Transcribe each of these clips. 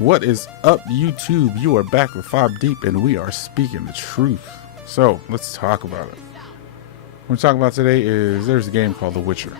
What is up, YouTube? You are back with FobbDeep, and we are speaking the truth. So let's talk about it. What we're talking about today is there's a game called The Witcher.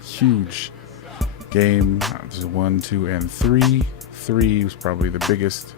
Huge game. There's 1, 2, and 3. 3 was probably the biggest,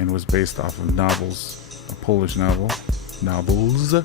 and was based off of novels, a Polish novels, and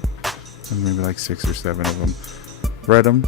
maybe like 6 or 7 of them. Read them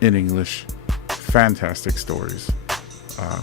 in English. Fantastic stories.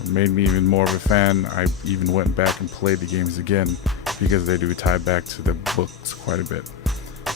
Made me even more of a fan. I even went back and played the games again because they do tie back to the books quite a bit,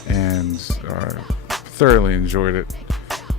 and thoroughly enjoyed it.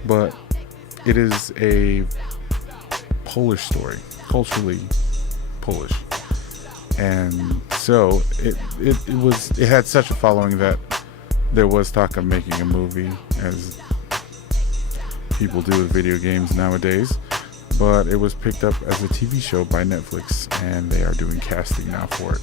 But it is a Polish story, culturally Polish, and so it had such a following that there was talk of making a movie, as people do with video games nowadays. But it was picked up as a TV show by Netflix, and they are doing casting now for it.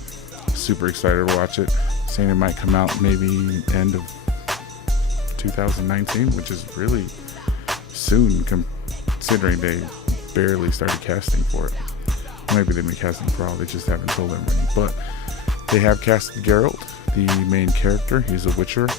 Super excited to watch it. Saying it might come out maybe end of 2019, which is really soon considering they barely started casting for it. Maybe they've been casting for all, they just haven't told everybody. But they have casted Geralt, the main character. He's a Witcher,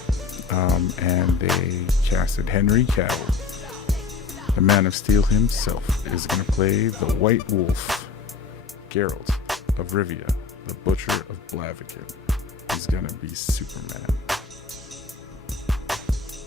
and they casted Henry Cavill. The Man of Steel himself is going to play the White Wolf, Geralt of Rivia, the Butcher of Blaviken. He's going to be Superman.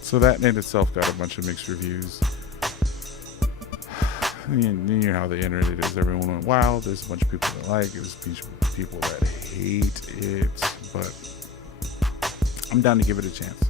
So that in itself got a bunch of mixed reviews. You know how the internet is. Everyone went wild. There's a bunch of people that like it. There's a bunch of people that hate it. But I'm down to give it a chance.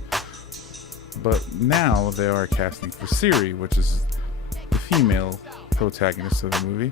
But now they are casting for Ciri, which is the female protagonist of the movie,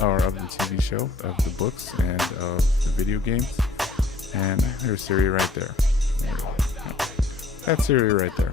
or of the TV show, of the books, and of the video games. And there's Ciri right there. That's Ciri right there.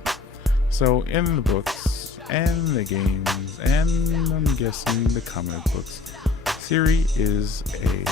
So in the books and the games, and I'm guessing the comic books, Ciri is a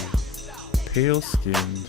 pale-skinned,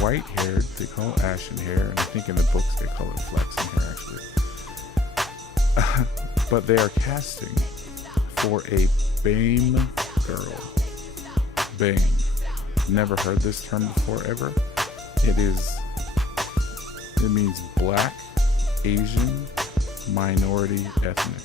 white-haired, they call it ashen hair, and I think in the books they call it flaxen hair actually. But they are casting for a BAME girl. BAME. Never heard this term before ever. It means Black, Asian, Minority, Ethnic.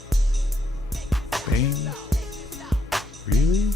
BAME? Really?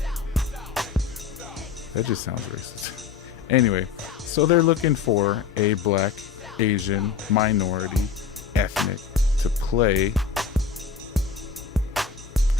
That just sounds racist. Anyway, so they're looking for a Black, Asian, Minority, Ethnic to play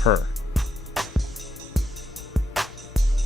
her.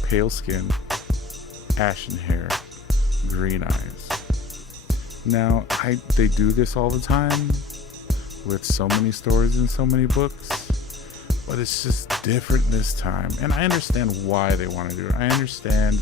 Pale skin, ashen hair, green eyes. Now, they do this all the time with so many stories and so many books, but it's just different this time. And I understand why they want to do it. I understand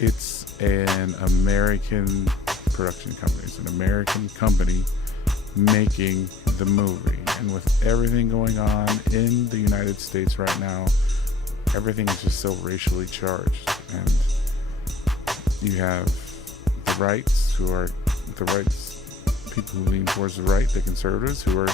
it's an American production company. It's an American company making the movie, and with everything going on in the United States right now, everything is just so racially charged. And you have the rights, people who lean towards the right, the conservatives, who are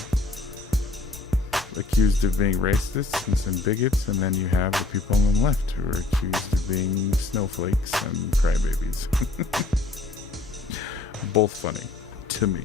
accused of being racists and bigots, and then you have the people on the left who are accused of being snowflakes and crybabies. Both funny to me,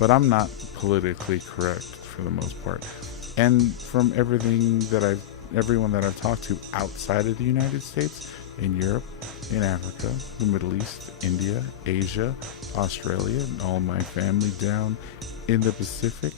but I'm not politically correct for the most part. And from everyone that I've talked to outside of the United States, in Europe, in Africa, the Middle East, India, Asia, Australia, and all my family down in the Pacific,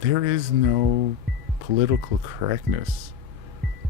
there is no political correctness.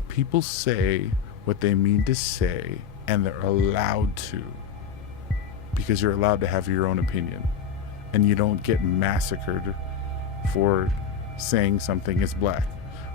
People say what they mean to say, and they're allowed to, because you're allowed to have your own opinion, and you don't get massacred for saying something is black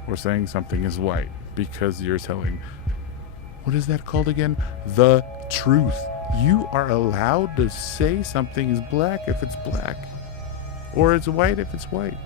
or saying something is white because you're telling, what is that called again? The truth. You are allowed to say something is black if it's black, or it's white if it's white.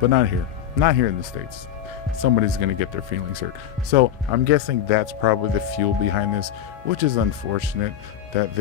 But not here. Not here in the States. Somebody's going to get their feelings hurt. So I'm guessing that's probably the fuel behind this, which is unfortunate that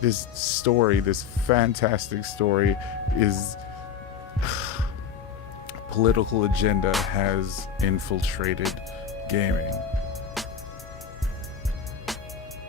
this story, this fantastic story, is political agenda has infiltrated gaming.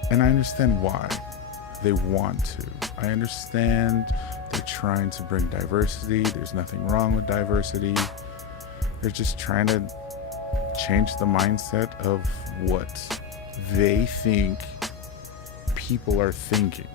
And I understand why they want to. I understand they're trying to bring diversity. There's nothing wrong with diversity. They're just trying to change the mindset of what they think people are thinking.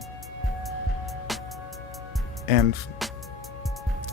And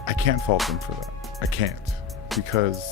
I can't fault them for that. I can't, because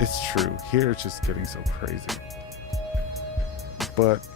it's true. Here it's just getting so crazy. But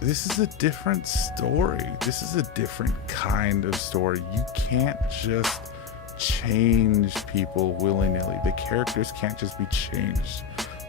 this is a different story. This is a different kind of story. You can't just change people willy-nilly. The characters can't just be changed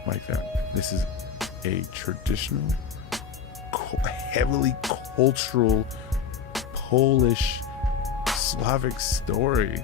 like that. This is a traditional, heavily cultural, Polish, Slavic story.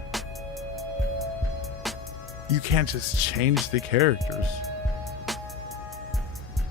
You can't just change the characters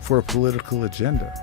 for a political agenda.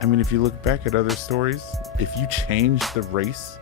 I mean, if you look back at other stories, if you change the race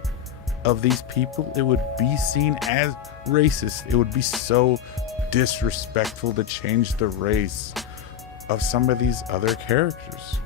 of these people, it would be seen as racist. It would be so disrespectful to change the race of some of these other characters.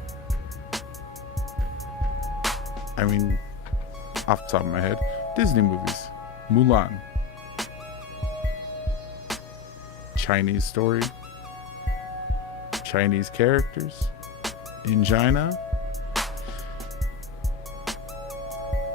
I mean, off the top of my head, Disney movies, Mulan, Chinese story, Chinese characters in China.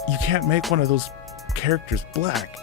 You can't make one of those characters black.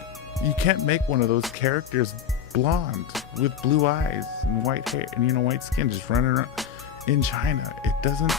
You can't make one of those characters blonde with blue eyes and white hair and, white skin just running around in China. It doesn't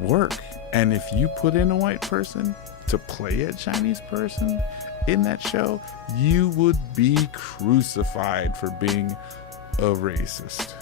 work. And if you put in a white person to play a Chinese person in that show, you would be crucified for being a racist.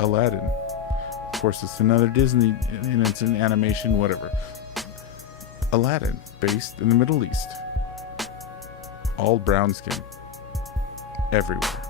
Aladdin. Of course, it's another Disney, and it's an animation, whatever. Aladdin, based in the Middle East. All brown skin. Everywhere.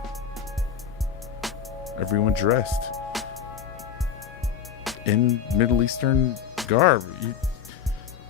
Everyone dressed in Middle Eastern garb.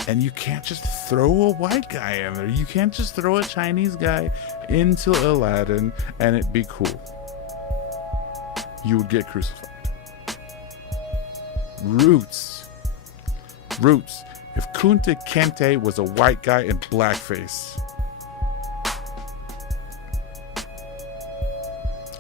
And you can't just throw a white guy in there. You can't just throw a Chinese guy into Aladdin and it be cool. You would get crucified. Roots. If Kunta Kinte was a white guy in blackface,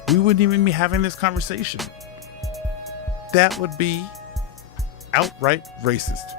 we wouldn't even be having this conversation. That would be outright racist.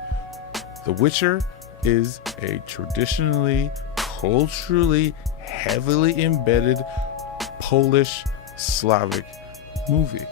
The Witcher is a traditionally, culturally, heavily embedded Polish, Slavic movie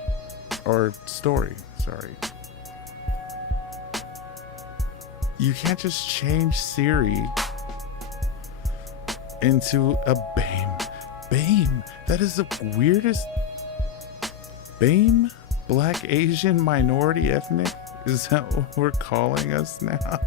or story. Sorry. You can't just change Ciri into a BAME. BAME. That is the weirdest. BAME? Black, Asian, minority, ethnic? Is that what we're calling us now?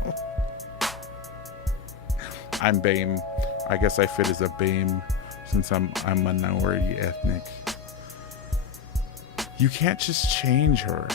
I'm BAME. I guess I fit as a BAME since I'm minority ethnic. You can't just change her.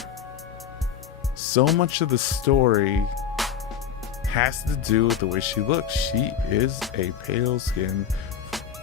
So much of the story has to do with the way she looks. She is a pale-skinned,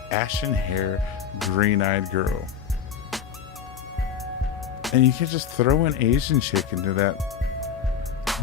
ashen hair, green-eyed girl. And you can't just throw an Asian chick into that.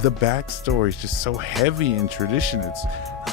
The backstory is just so heavy in tradition. It's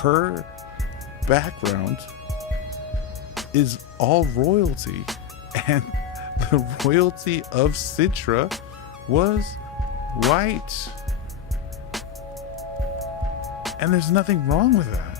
her background is all royalty, and the royalty of Citra was white. And there's nothing wrong with that.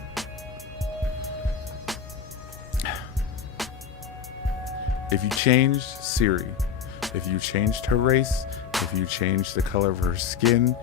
If you changed Ciri, if you changed her race, if you changed the color of her skin,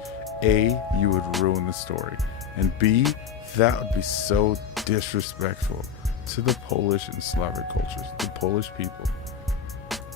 A, you would ruin the story. And B, that would be so disrespectful to the Polish and Slavic cultures, the Polish people.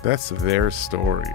That's their story.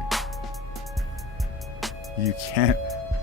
You can't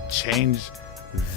change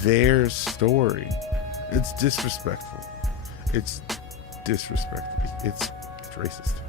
their story. It's disrespectful. It's disrespectful. It's racist.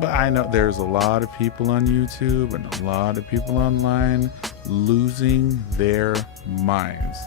But I know there's a lot of people on YouTube and a lot of people online losing their minds.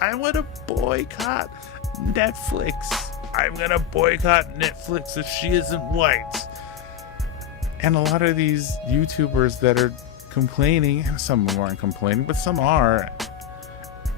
I want to boycott Netflix. I'm gonna boycott Netflix if she isn't white. And a lot of these YouTubers that are complaining, and some of them aren't complaining, but some are,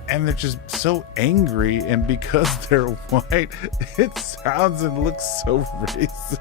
and they're just so angry, and because they're white, it sounds and looks so racist.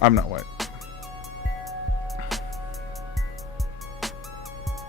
I'm not white.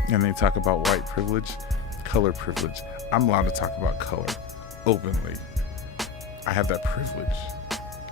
And they talk about white privilege, color privilege. I'm allowed to talk about color openly. I have that privilege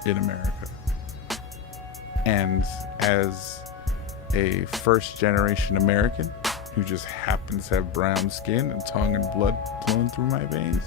in America. And as a first generation American who just happens to have brown skin and tongue and blood flowing through my veins,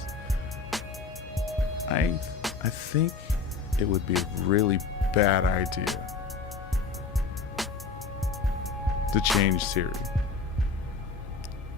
I think it would be a really bad idea to change Siri.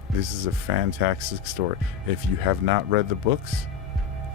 This is a fantastic story. If you have not read the books,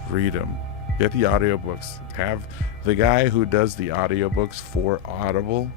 read them. Get the audiobooks. Have the guy who does the audiobooks for Audible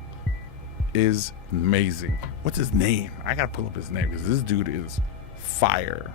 is amazing. What's his name? I gotta pull up his name because this dude is fire.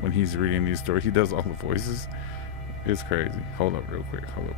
When he's reading these stories, he does all the voices. It's crazy. Hold up real quick. Hold up.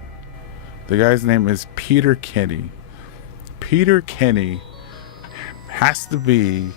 The guy's name is Peter Kenny. Peter Kenny has to be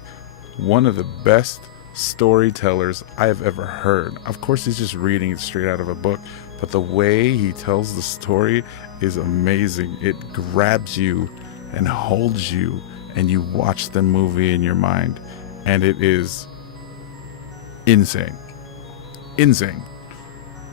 one of the best storytellers I have ever heard. Of course, he's just reading it straight out of a book, but the way he tells the story is amazing. It grabs you and holds you, and you watch the movie in your mind, and it is insane. Insane.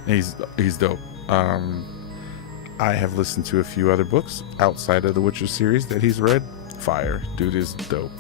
He's dope. I have listened to a few other books outside of the Witcher series that he's read. Fire. Dude is dope.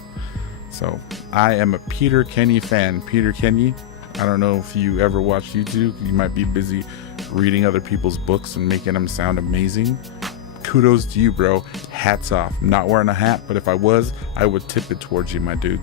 So I am a Peter Kenny fan. Peter Kenny, I don't know if you ever watch YouTube. You might be busy reading other people's books and making them sound amazing. Kudos to you, bro. Hats off. I'm not wearing a hat, but if I was, I would tip it towards you, my dude.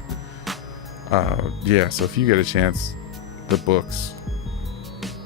Yeah, so if you get a chance, the books.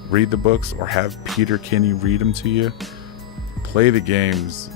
Read the books or have Peter Kenny read them to you. Play the games.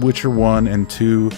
Witcher 1 and 2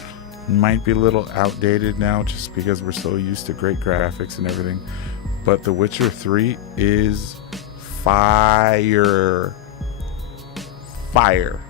might be a little outdated now just because we're so used to great graphics and everything. But The Witcher 3 is fire. Fire.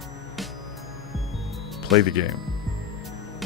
Play the game.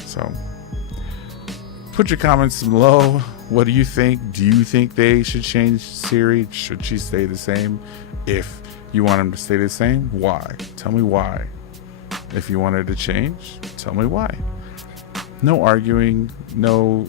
So put your comments below. What do you think? Do you think they should change Siri? Should she stay the same? If you want them to stay the same, why? Tell me why. If you want her to change, tell me why. No arguing, no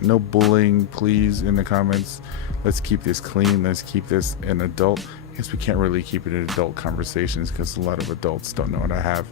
bullying, please, in the comments. Let's keep this clean. Let's keep this an adult. I guess we can't really keep it in adult conversations because a lot of adults don't know how to have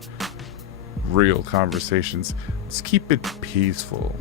real conversations. Let's keep it peaceful.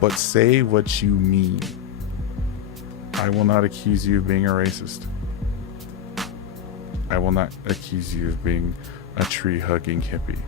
But say what you mean. I will not accuse you of being a racist. I will not accuse you of being a tree-hugging hippie.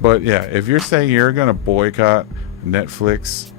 But yeah, if you're saying you're gonna boycott Netflix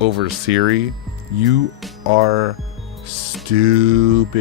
over Siri, you are stupid.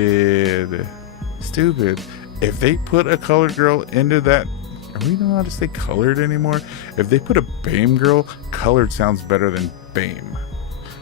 Stupid. If they put a colored girl into that, are we not allowed to say colored anymore? If they put a BAME girl, colored sounds better than BAME.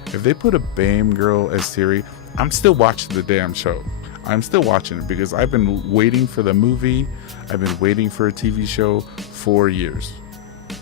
If they put a BAME girl as Siri, I'm still watching the damn show. I'm still watching it because I've been waiting for the movie. I've been waiting for a TV show for years.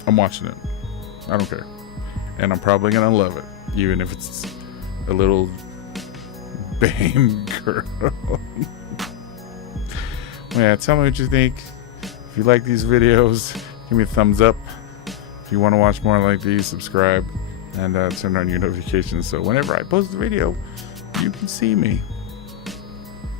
I'm watching it. I don't care. And I'm probably going to love it, even if it's a little BAME girl. Yeah, tell me what you think. If you like these videos, give me a thumbs up. If you want to watch more like these, subscribe and turn on your notifications so whenever I post a video, you can see me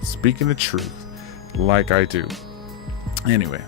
speaking the truth like I do. Anyway,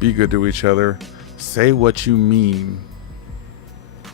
be good to each other. Say what you mean.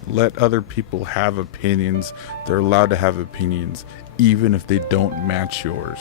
Let other people have opinions. They're allowed to have opinions, even if they don't match yours.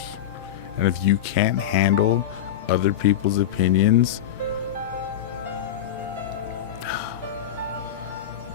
And if you can't handle other people's opinions,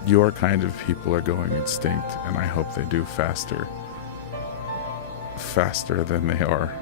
your kind of people are going extinct, and I hope they do faster than they are.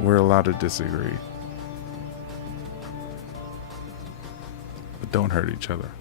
We're allowed to disagree. Don't hurt each other.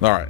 All right.